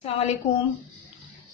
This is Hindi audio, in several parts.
अस्सलाम वालेकुम।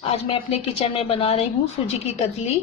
आज मैं अपने किचन में बना रही हूँ सूजी की कतली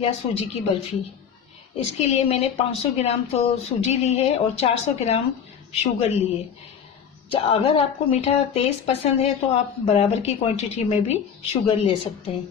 या सूजी की बर्फी। इसके लिए मैंने 500 ग्राम तो सूजी ली है और 400 ग्राम शुगर ली है। अगर आपको मीठा तेज़ पसंद है तो आप बराबर की क्वांटिटी में भी शुगर ले सकते हैं।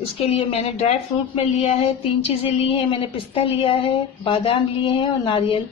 इसके लिए मैंने ड्राई फ्रूट में लिया है, 3 चीज़ें ली हैं। मैंने पिस्ता लिया है, बादाम लिए हैं और नारियल,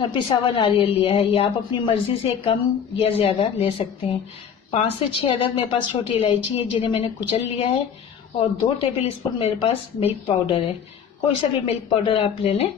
पिसा हुआ नारियल लिया है। ये आप अपनी मर्जी से कम या ज़्यादा ले सकते हैं। 5 से 6 अदद मेरे पास छोटी इलायची है जिन्हें मैंने कुचल लिया है और 2 टेबल स्पून मेरे पास मिल्क पाउडर है। कोई सा भी मिल्क पाउडर आप ले लें।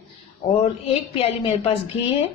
और 1 प्याली मेरे पास घी है।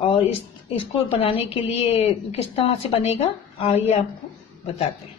और इसको बनाने के लिए किस तरह से बनेगा आइए आपको बताते हैं।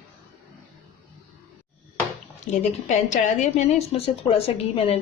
ये देखिए पैन चढ़ा दिया मैंने, इसमें से थोड़ा सा घी मैंने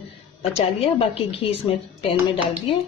बचा लिया, बाकी घी इसमें पैन में डाल दिया।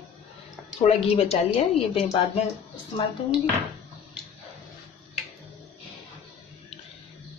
थोड़ा घी बचा लिया, ये मैं बाद में इस्तेमाल करूँगी।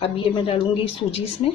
अब ये मैं डालूंगी सूजी इसमें।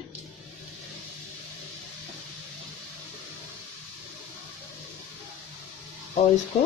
और इसको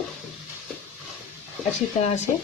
अच्छी तरह से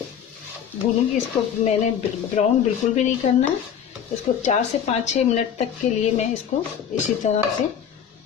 भूनूंगी। इसको मैंने ब्राउन बिल्कुल भी नहीं करना है। इसको 4 से 5-6 मिनट तक के लिए मैं इसको इसी तरह से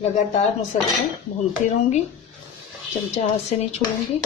लगातार मुसलसल भूनती रहूंगी। चमचा हाथ से नहीं छोड़ूंगी।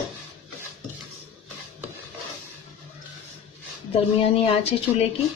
दरमियानी आंच है चूल्हे की।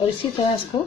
और इसी तरह इसको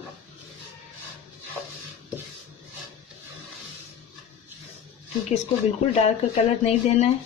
क्योंकि इसको बिल्कुल डार्क कलर नहीं देना है।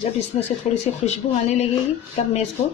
जब इसमें से थोड़ी सी खुशबू आने लगेगी तब मैं इसको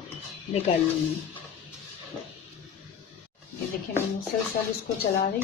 निकाल लूँगी। ये देखिए मैं मुसलसल इसको चला रही।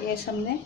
गैस हमने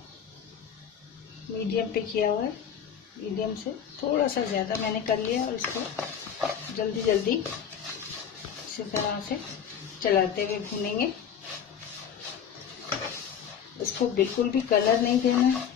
मीडियम पे किया हुआ है। मीडियम से थोड़ा सा ज़्यादा मैंने कर लिया और इसको जल्दी जल्दी इसी तरह से चलाते हुए भूनेंगे। इसको बिल्कुल भी कलर नहीं देना है।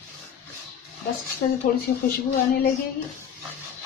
बस इस तरह थोड़ी सी खुशबू आने लगेगी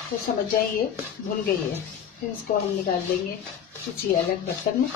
तो समझ जाइए भुन गई है। फिर इसको हम निकाल देंगे किसी अलग बर्तन में।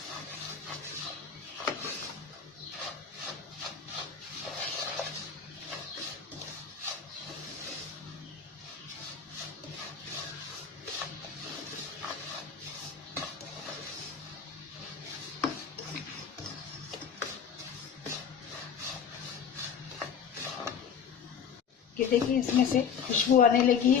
कि देखिए इसमें से खुशबू आने लगी है।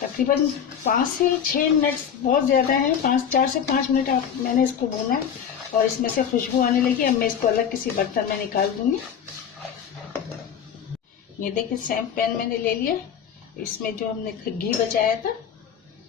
तकरीबन 5 से 6 मिनट बहुत ज़्यादा है। 4 से 5 मिनट मैंने इसको भूना है और इसमें से खुशबू आने लगी। अब मैं इसको अलग किसी बर्तन में निकाल दूंगी। ये देखिए सेम पैन मैंने ले लिया। इसमें जो हमने घी बचाया था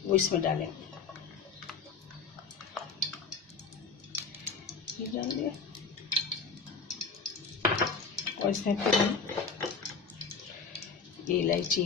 वो इसमें डालेंगे। घी डाल दिया और इसमें फिर ये इलायची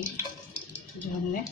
जो हमने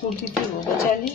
कूटी थी वो बचा ली।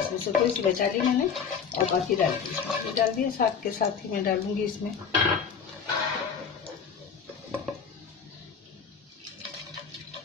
इसमें से थोड़ी सी बचा ली मैंने और बाकी डाल दी। ये डाल दिया। साथ के साथ ही मैं डालूंगी इसमें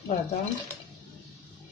बादाम,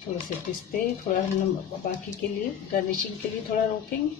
थोड़े से पिस्ते, थोड़ा हम बाकी के लिए गार्निशिंग के लिए थोड़ा रोकेंगे।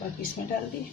बाकी इसमें डाल दिए।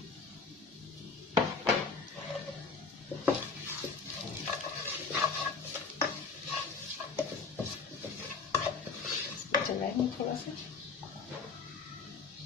चलाएंगे थोड़ा सा।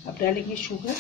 अब डालेंगे शुगर।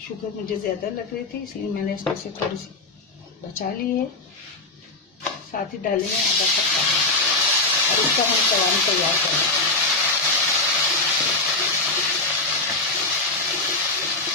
शुगर मुझे ज़्यादा लग रही थी इसलिए मैंने इसमें से थोड़ी सी बचा ली है। साथ ही डालेंगे आधा कप और इसका हम चलाने तैयार करेंगे।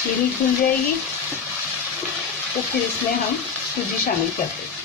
चीनी खुल जाएगी तो फिर इसमें हम सूजी शामिल करते हैं।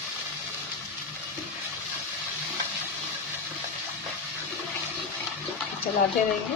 चलाते रहेंगे।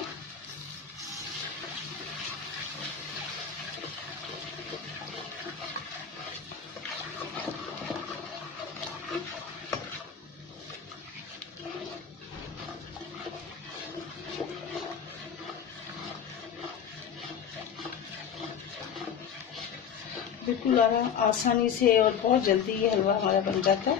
बिल्कुल आसानी से और बहुत जल्दी ये हलवा हमारा बन जाता है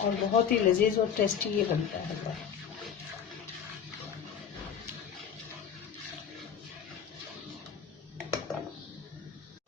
और बहुत ही लजीज और टेस्टी ये बनता है हलवा।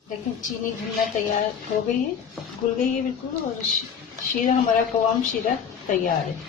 लेकिन चीनी घुलना तैयार हो गई है, घुल गई है बिल्कुल और शीरा हमारा कवाम शीरा तैयार है।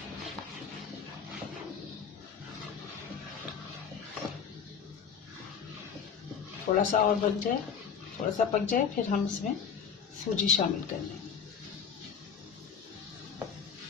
थोड़ा सा और बन जाए, थोड़ा सा पक जाए, फिर हम इसमें सूजी शामिल कर लें।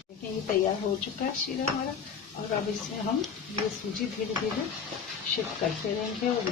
देखिए ये तैयार हो चुका है शीरा हमारा, और अब इसमें हम ये सूजी धीरे धीरे शिफ्ट करते रहेंगे और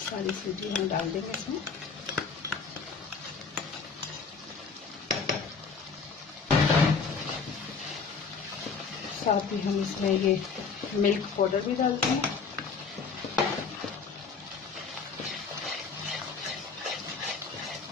सारी सूजी हम डाल देंगे इसमें। साथ ही हम इसमें ये मिल्क पाउडर भी डालते हैं।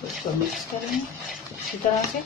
इसको मिक्स करेंगे अच्छी तरह से।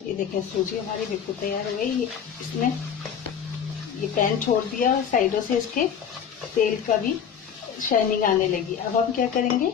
ये देखें सूजी हमारी बिल्कुल तैयार हो गई। इसमें ये पैन छोड़ दिया, साइडों से इसके तेल का भी शाइनिंग आने लगी। अब हम क्या करेंगे,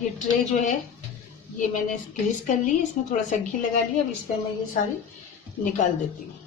ये ट्रे जो है ये मैंने ग्रीस कर ली, इसमें थोड़ा सा घी लगा लिया। अब इस पर मैं ये सारी निकाल देती हूँ।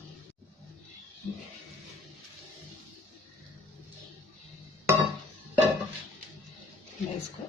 मैं इसको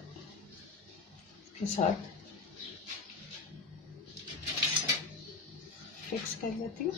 इसके साथ फिक्स कर लेती हूँ।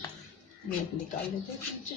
ये निकाल लेते हैं नीचे।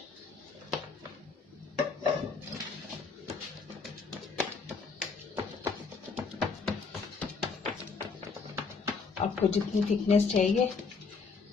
आपको जितनी थिकनेस चाहिए,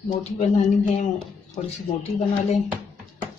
मोटी बनानी है थोड़ी सी मोटी बना लें,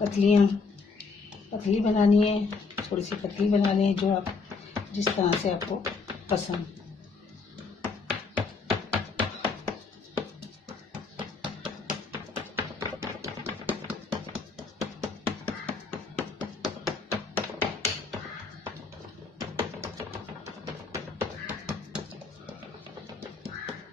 पतली बनानी है थोड़ी सी पतली बना लें, जो आप जिस तरह से आपको पसंद।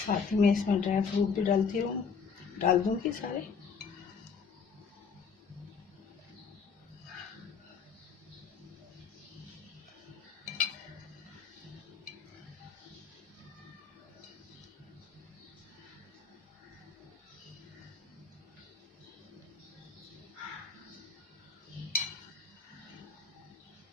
साथ ही में इसमें ड्राई फ्रूट भी डाल दूंगी सारे।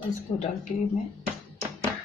इसको डाल के मैं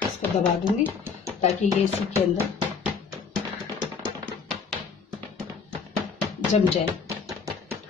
इसको दबा दूंगी ताकि ये इसी के अंदर जम जाए।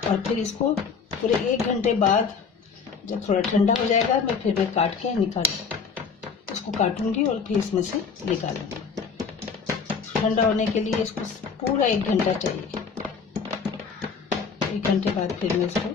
और फिर इसको पूरे 1 घंटे बाद जब थोड़ा ठंडा हो जाएगा, मैं काट के इसको काटूंगी और फिर इसमें से निकालूंगी। ठंडा होने के लिए इसको पूरा 1 घंटा चाहिए। 1 घंटे बाद फिर मैं इसको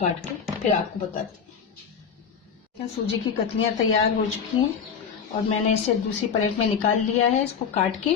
काट के फिर आपको बताती हूँ। सूजी की कतलियाँ तैयार हो चुकी हैं और मैंने इसे दूसरी प्लेट में निकाल लिया है। इसको काट के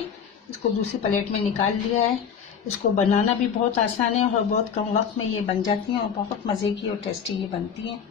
इसको दूसरी प्लेट में निकाल लिया है। इसको बनाना भी बहुत आसान है और बहुत कम वक्त में ये बन जाती हैं और बहुत मज़े की और टेस्टी ये बनती हैं।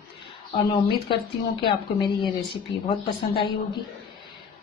और मैं उम्मीद करती हूँ कि आपको मेरी ये रेसिपी बहुत पसंद आई होगी।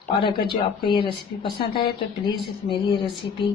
और अगर जो आपको ये रेसिपी पसंद आए तो प्लीज़ मेरी ये रेसिपी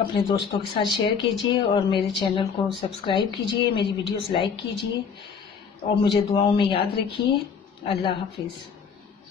अपने दोस्तों के साथ शेयर कीजिए और मेरे चैनल को सब्सक्राइब कीजिए, मेरी वीडियोस लाइक कीजिए और मुझे दुआओं में याद रखिए। अल्लाह हाफिज़।